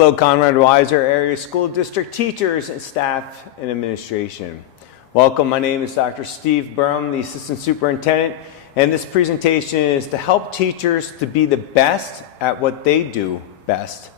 Hello, Conrad Weiser, Area School District teachers and staff and administration. Welcome, my name is Dr. Steve Burnham, the Assistant Superintendent, and this presentation is to help teachers to be the best at what they do best,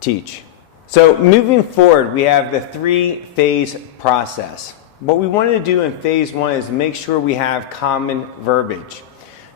teach. So moving forward, we have the three-phase process. What we want to do in phase one is make sure we have common verbiage.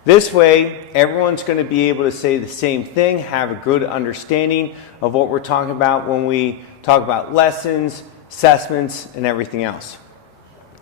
This way, everyone's going to be able to say the same thing, have a good understanding of what we're talking about when we talk about lessons, assessments, and everything else.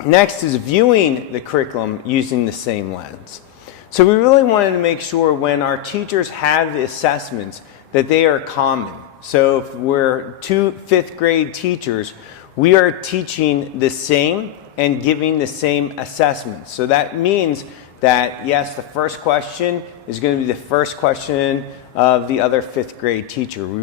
Next is viewing the curriculum using the same lens. So we really wanted to make sure when our teachers have the assessments that they are common. So if we're two fifth grade teachers, we are teaching the same and giving the same assessments. So that means that yes, the first question is going to be the first question of the other fifth grade teacher. We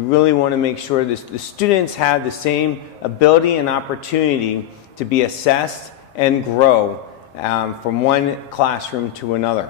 really want to make sure that the students have the same ability and opportunity to be assessed and grow from one classroom to another.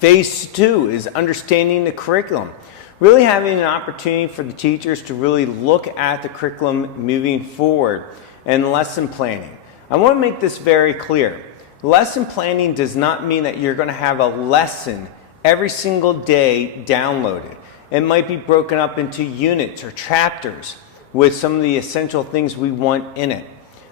Phase two is understanding the curriculum. Really having an opportunity for the teachers to really look at the curriculum moving forward and lesson planning. I want to make this very clear. Lesson planning does not mean that you're going to have a lesson every single day downloaded. It might be broken up into units or chapters with some of the essential things we want in it.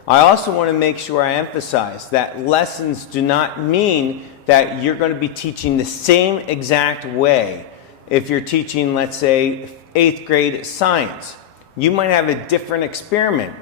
I also want to make sure I emphasize that lessons do not mean that you're going to be teaching the same exact way. If you're teaching, let's say, 8th grade science, you might have a different experiment,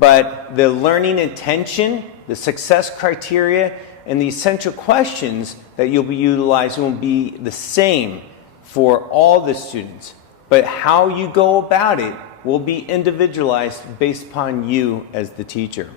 but the learning intention, the success criteria, and the essential questions that you'll be utilizing will be the same for all the students. But how you go about it will be individualized based upon you as the teacher.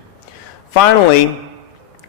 Finally,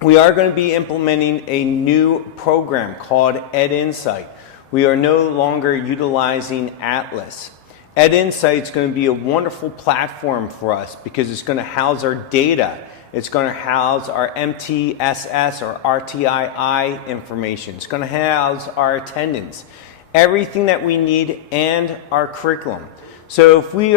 we are going to be implementing a new program called Ed Insight. We are no longer utilizing Atlas. Ed Insight is going to be a wonderful platform for us because it's going to house our data. It's going to house our MTSS or RTII information. It's going to house our attendance, everything that we need, and our curriculum. So if we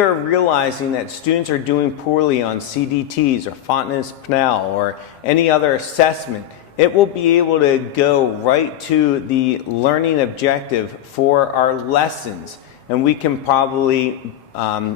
are realizing that students are doing poorly on CDTs or Fontenay-Pinnell or any other assessment, it will be able to go right to the learning objective for our lessons. And we can probably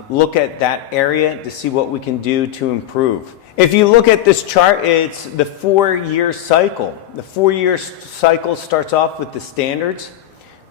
look at that area to see what we can do to improve. If you look at this chart, it's the 4-year cycle. The 4-year cycle starts off with the standards,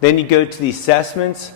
then you go to the assessments,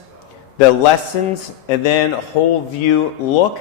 the lessons, and then a whole view look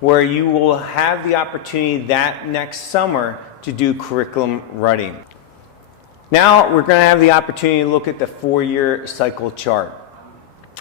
where you will have the opportunity that next summer to do curriculum writing. Now we're going to have the opportunity to look at the 4-year cycle chart.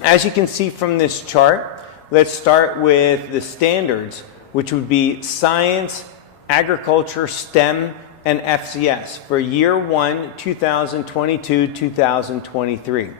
As you can see from this chart, let's start with the standards, which would be science, agriculture, STEM, and FCS for year 1, 2022-2023.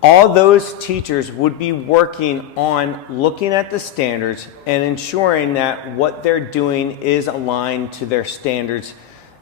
All those teachers would be working on looking at the standards and ensuring that what they're doing is aligned to their standards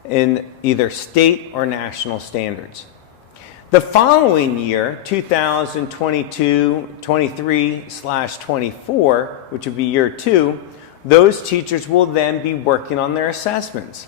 in either state or national standards. The following year, 2022-23/24, which would be year 2, those teachers will then be working on their assessments.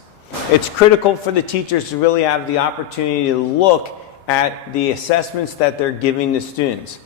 It's critical for the teachers to really have the opportunity to look at the assessments that they're giving the students.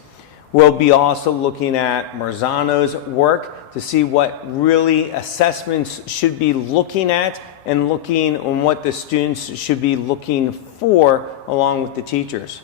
We'll be also looking at Marzano's work to see what really assessments should be looking at and looking on what the students should be looking for along with the teachers.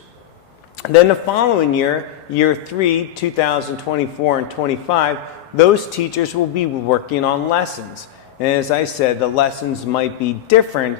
Then the following year, year 3, 2024 and 25, those teachers will be working on lessons. And as I said, the lessons might be different,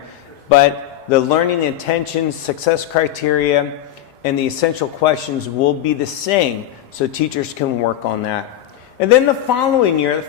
but the learning intentions, success criteria, and the essential questions will be the same, so teachers can work on that. And then the following year,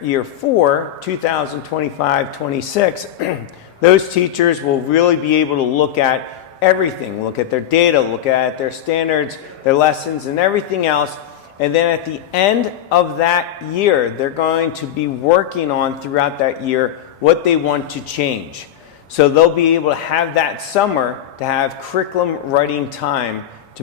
year 4, 2025-26, those teachers will really be able to look at everything, look at their data, look at their standards, their lessons, and everything else. And then at the end of that year, they're going to be working on throughout that year what they want to change. So they'll be able to have that summer to have curriculum writing time to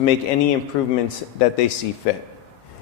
make any improvements that they see fit.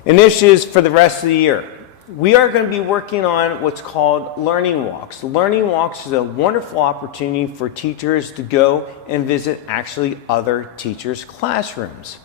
Initiatives for the rest of the year. we are going to be working on what's called learning walks. Learning walks is a wonderful opportunity for teachers to go and visit actually other teachers' classrooms.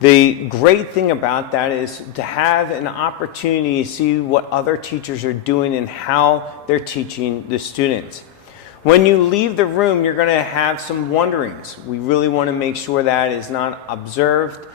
The great thing about that is to have an opportunity to see what other teachers are doing and how they're teaching the students. When you leave the room, you're going to have some wonderings. We really want to make sure that is not observed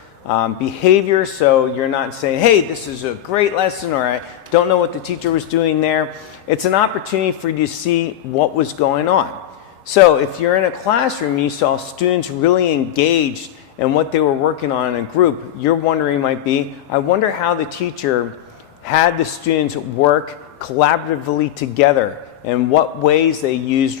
behavior, so you're not saying, hey, this is a great lesson, or I don't know what the teacher was doing there. It's an opportunity for you to see what was going on. So if you're in a classroom and you saw students really engaged in what they were working on in a group, your wondering might be, I wonder how the teacher had the students work collaboratively together and what ways they used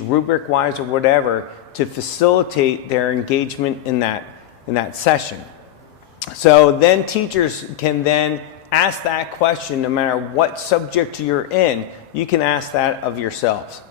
rubric-wise or whatever to facilitate their engagement in that session. So then teachers can then ask that question no matter what subject you're in. You can ask that of yourselves.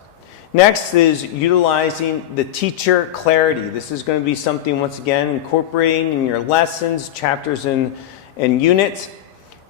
Next is utilizing the teacher clarity. This is going to be something, once again, incorporating in your lessons, chapters, and units.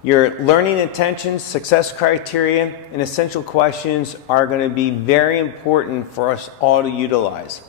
Your learning intentions, success criteria, and essential questions are going to be very important for us all to utilize.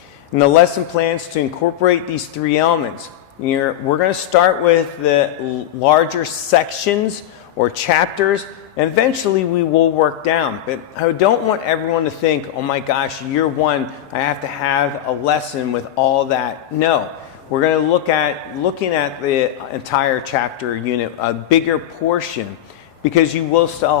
And the lesson plans to incorporate these three elements. We're going to start with the larger sections or chapters, and eventually we will work down. But I don't want everyone to think, oh my gosh, year one, I have to have a lesson with all that. No, we're going to looking at the entire chapter unit, a bigger portion, because you will still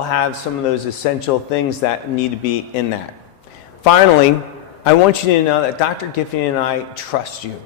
have some of those essential things that need to be in that. Finally, I want you to know that Dr. Giffen and I trust you.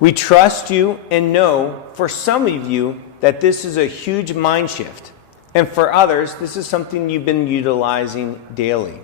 We trust you and know for some of you that this is a huge mind shift. And for others, this is something you've been utilizing daily.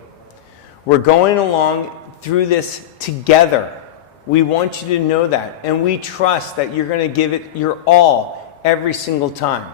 We're going along through this together. We want you to know that. And we trust that you're going to give it your all every single time.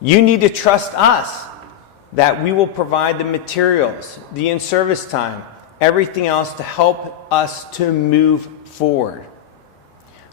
You need to trust us that we will provide the materials, the in-service time, everything else to help us to move forward.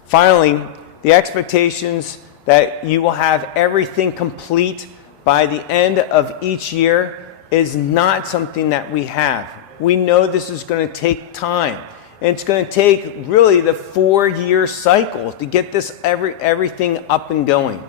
Finally, the expectations that you will have everything complete by the end of each year is not something that we have. We know this is going to take time. And it's going to take really the 4-year cycle to get this everything up and going.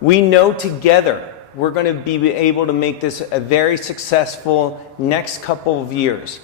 We know together we're going to be able to make this a very successful next couple of years.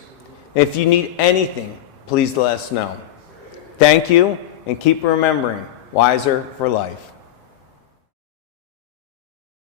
If you need anything, please let us know. Thank you. And keep remembering, wiser for life.